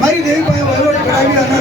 મારી દેવી પાસે વહીવટ કરાવી અને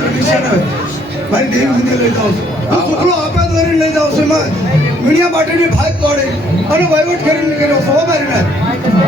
મારી દેવી મંદિર લઈ જાઉં છું શુક્લો આપા દ્વારા લઈ જાઉં છું એમાં મીડિયા માટેની ભાગ તોડે અને વહીવટ કરીને કર્યો સવા મારીને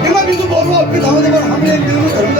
એમાં બીજું બોલવું આપી થાવ તમારે આપણે એક દિવસ ધર્મ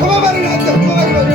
સવા મારીને હાથ સવા મારી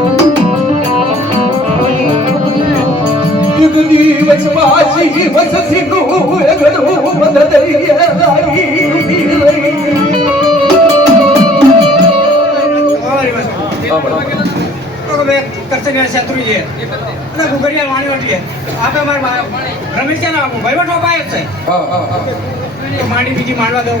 માંડી બીજી માંડવા દઉં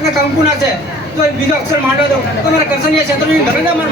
અને કંકુના છે તો બીજો અક્ષર માંડવા દઉં તો મારા કરસનિયા ક્ષેત્રની ધરંગા માર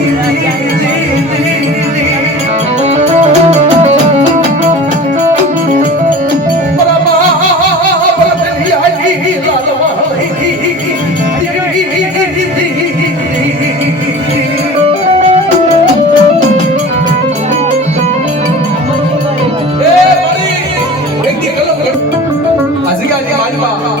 મરિયાની માલમાં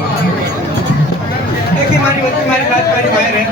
એકી મારી વચ્ચે મારી બાત મારી માય રે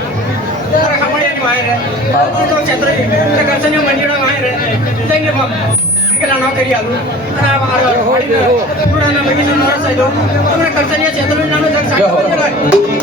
તારા ખમડિયાની માય રે તો છત્રી તે કરસન્યો મંજીડા માય રે તઈને બાપ કેલા નો કરી આલું અને આ મારો હોડી પુરાના બગીચો નો સાઈડો તમને કરસન્યા છત્રી નાનો જગ સાઈડો લાય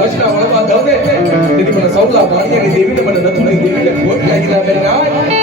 વચના વળવા દઉં ને તેથી મને સૌલા પાણીએ કે દેવીને મને નથી નહીં દેવીને ખોટ લાગી ના બેન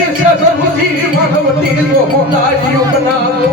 શરૂથી માનવતી તો હોનારીઓ બનાવો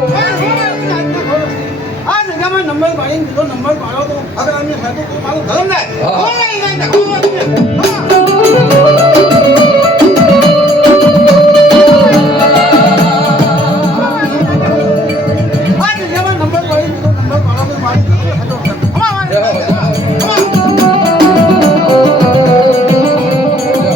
આ જગ્યામાં નંબર પાડીને બીજો નંબર પાડો તો હવે અમે સાથે કોઈ મારું ધર્મ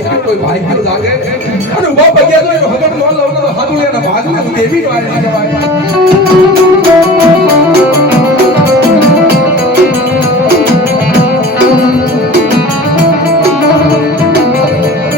નહીં કોઈ ભાઈ ગયો લાગે અને ઉભા પગ્યા તો હગડ નો લાવતો તો હાથું લેના ભાગ ને દેવી નો આવી જવાય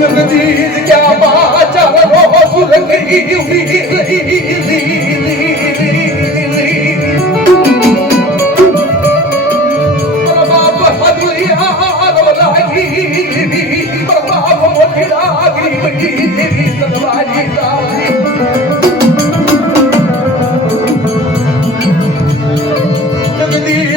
જગદીશ ક્યા બાચા રો સુર ગઈ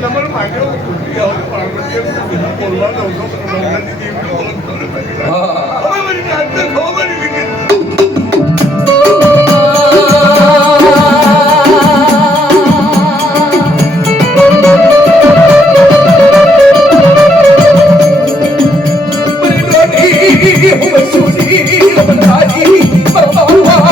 નંબર માંગ્યો બોલવાનો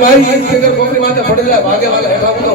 भाई एक फिगर कोपरी माथे पड़ेला भागे वाला हेठा उतरो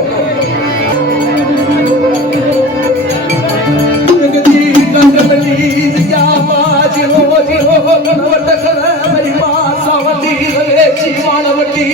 जगदी कंडली दिया माज हो गणवट कर मेरी मां सावती रे जीवानवती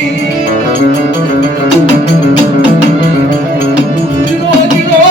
जिनो जिनो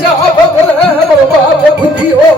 शाब कर बाप बुद्धि हो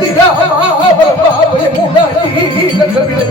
दिया बाप ये मुंडा की कभी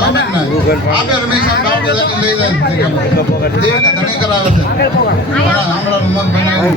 આપે રમેશ બાળ બધાને લઈ જાય દેવને ધણી કરાવે છે હમણાં મગ બનાવ્યું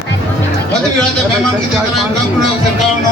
બધી રાતે મહેમાન કીધે કરાવી કંકુના સરકારનો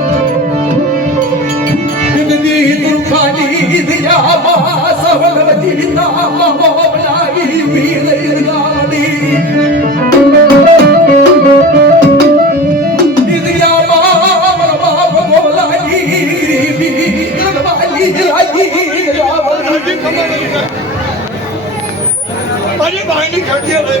મારી ભાઈની ખેતી રહી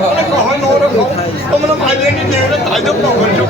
અને કહો નો રખો તમને માલિયાની દેવને તાજબ ન કરજો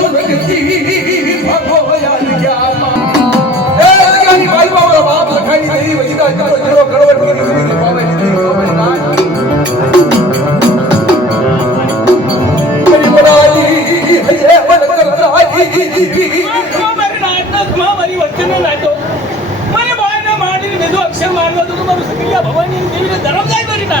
ભગવાનની દેવીને ધર્મ જાય કરી ના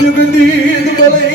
Jugandi,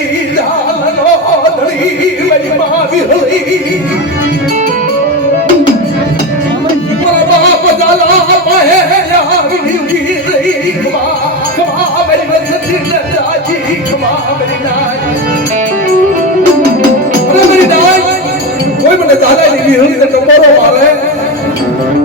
વિહળી તો ટંબોરો મારે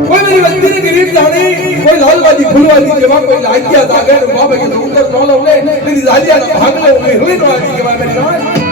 કોઈ મારી વસ્તીને ગરીબ જાણી કોઈ લાલવાદી ફૂલવાદી જેવા કોઈ લાગ્યા જાગે તો બાબા કે ઉત્તર ન લઉં ને તેની લાલિયા ભાગ લે વિહળી નો આવી કહેવાય મારી જાણ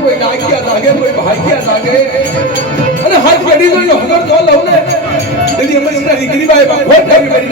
કોઈ લાગ્યા લાગે કોઈ ભાગ્યા લાગે અને હર પેઢી તો હગર તો લઉં ને તેની અમારી દીકરી બાઈ ખોટ થઈ મારી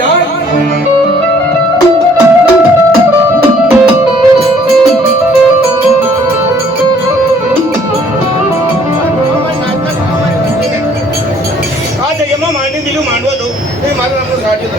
ના માંડી દીધું માંડવા દો એ મારું નામનું કાઢી દો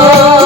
Bye.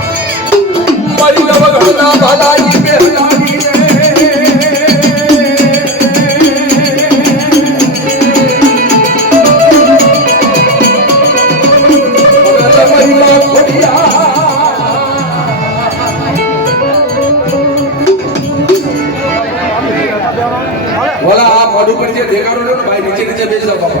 बोला आप मोड़ ऊपर से देखा रो ना भाई नीचे नीचे बेच दो पापा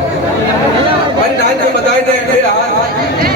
भाई नाच में बताए दे कि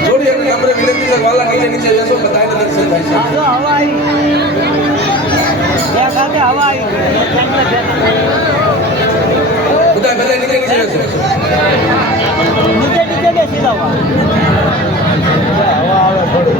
थोड़ी एक कैमरे विनती से वाला नीचे नीचे बेचो बताए दे दर्शन भाई साहब हवा आई क्या खाते हवा आई बताए बताए नीचे नीचे बेचो नीचे नीचे बेची दवा हवा आवे थोड़ी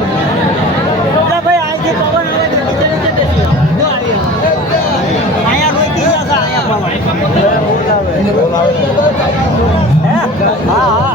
भाई आई थी पवन आवे नीचे नीचे बेची नो आई आया रोकी जैसा आया पवन हाँ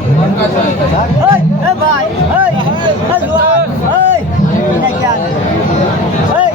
ए भाई ए दुआ ए क्या ए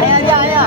आया जा आया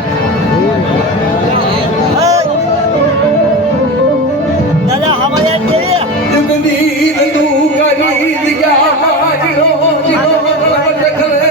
दादा हमारे चाहिए जुगनी तू करी दिया जिनो जिनो रखले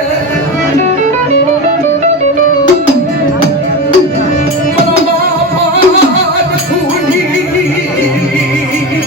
मरमा पाद खूनी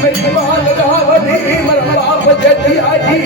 मेरी बात गावनी मरमा बजती आई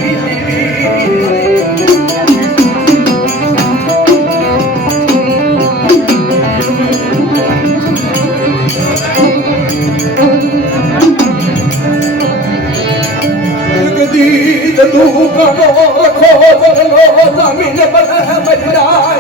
दी तू करो रखो बरलो जमीन पर मजाए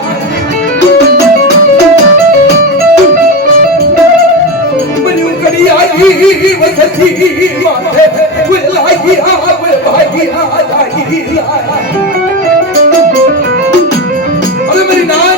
बनु करी आई वसती माथे बुलाई आप भाई आ जाई अरे मेरी नान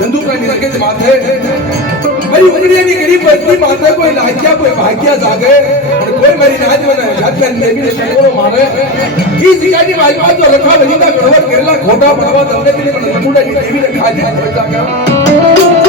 दंदू का निसके से माथे मेरी उंगलियां नहीं करी पत्नी माथे कोई लाज्या कोई भाग्या जागे और कोई मेरी नाच में छत में देवी ने चकोरो मारे की सिकानी बाजवा जो रखा वजीदा गड़बड़ केरला खोटा बनवा दंडे के लिए नकुड़ा की देवी ने खा दिया जागा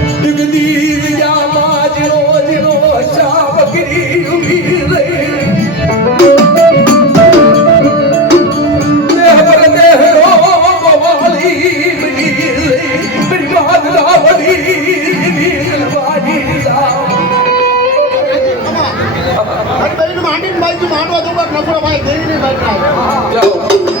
मानवा दूंगा नसुरा भाई देवी नहीं बैठ रहा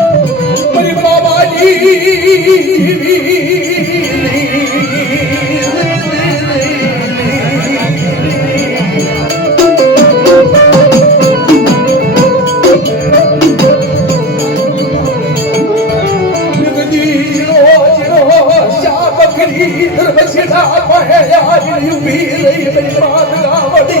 बसीदा पाए यार यूपी रही मेरी बात गावड़ी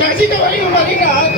कैसी दवाई हमारी रात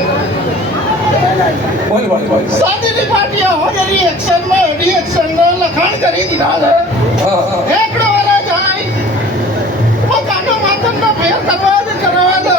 बोल सादी पार्टियां हो रिएक्शन में रिएक्शन लखाण करी દીધા છે એકડો વાળા જાય वो કાનો માતમ ના ફેર કરવા દો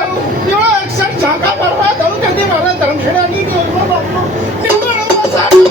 એવો એક્શન ઝાંકા ભરવા દઉં કે મારા ધર્મશેડાની દેશમાં બાપનો નિવડો સારું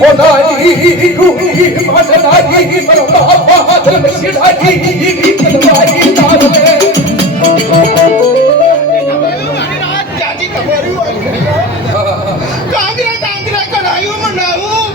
होनाई रूही मननाई बरबा बादल सिराई कलवाई दावे જાજી ખબરી હોય કાંગરા કઢાયું મનાવું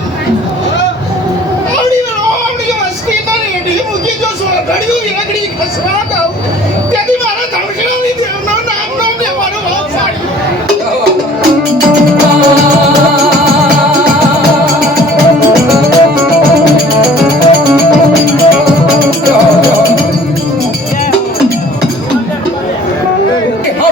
આવડી વસ્તી તો રેડી મૂકી જો ઘડ્યું એકડી ખસવા દઉં તેથી મારા ધમકડાની દેવનો નામનો લેવાનો ભાવ ફાડી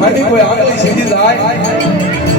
हाथी कोई आगली सीधी जाए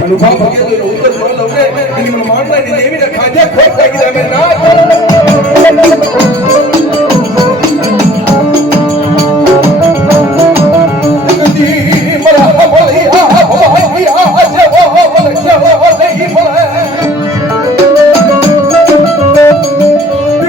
अनुभव भगे तो उत्तर बोल लोगे लेकिन मन मानता नहीं देवी ने खाजा खोट लगी जा मैं ना जगती मरा बोलिया बोलिया जे वो बोलिया नहीं बोले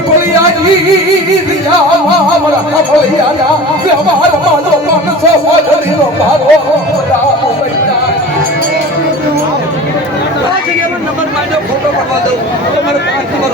बोलिया जी दिया मरा बोलिया ना हमारा मानो मन सो धरी लो भारो नंबर मांगो फोटो पठवा दो तो मेरे 5 नंबर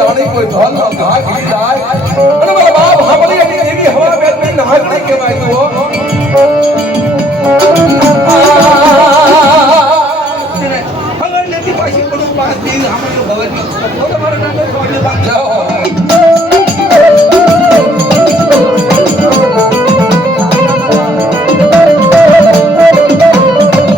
हमारे कोई धन भाग जाए अरे मेरा बाप हमारी देवी हवा में अपनी नागरी के भाई तो अगर लेती पासी को पास दी हम लोग भवन में तो हमारा नाम तो बात जाओ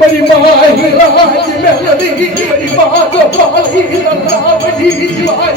मेरी माँ ही राज में लड़ी मेरी माँ को पाली रावड़ी जीवाई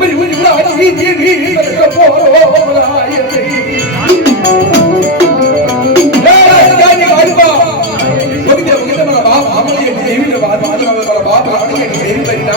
मेरी मेरी राजी जीवी मेरे को बोलो बुलाए मेरा बाप हमारी देवी ने बात मेरा बाप रानी की देवी मेरी ना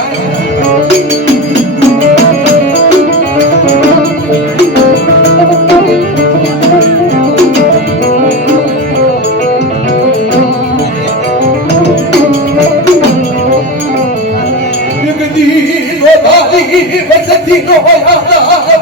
बसती नो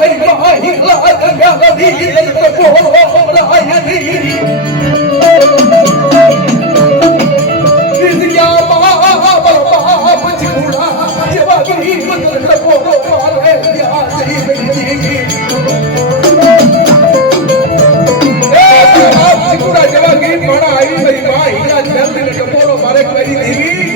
मेरी माँ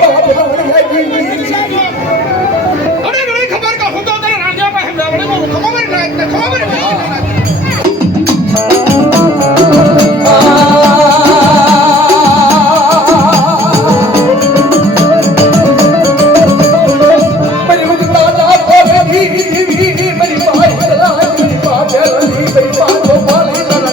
But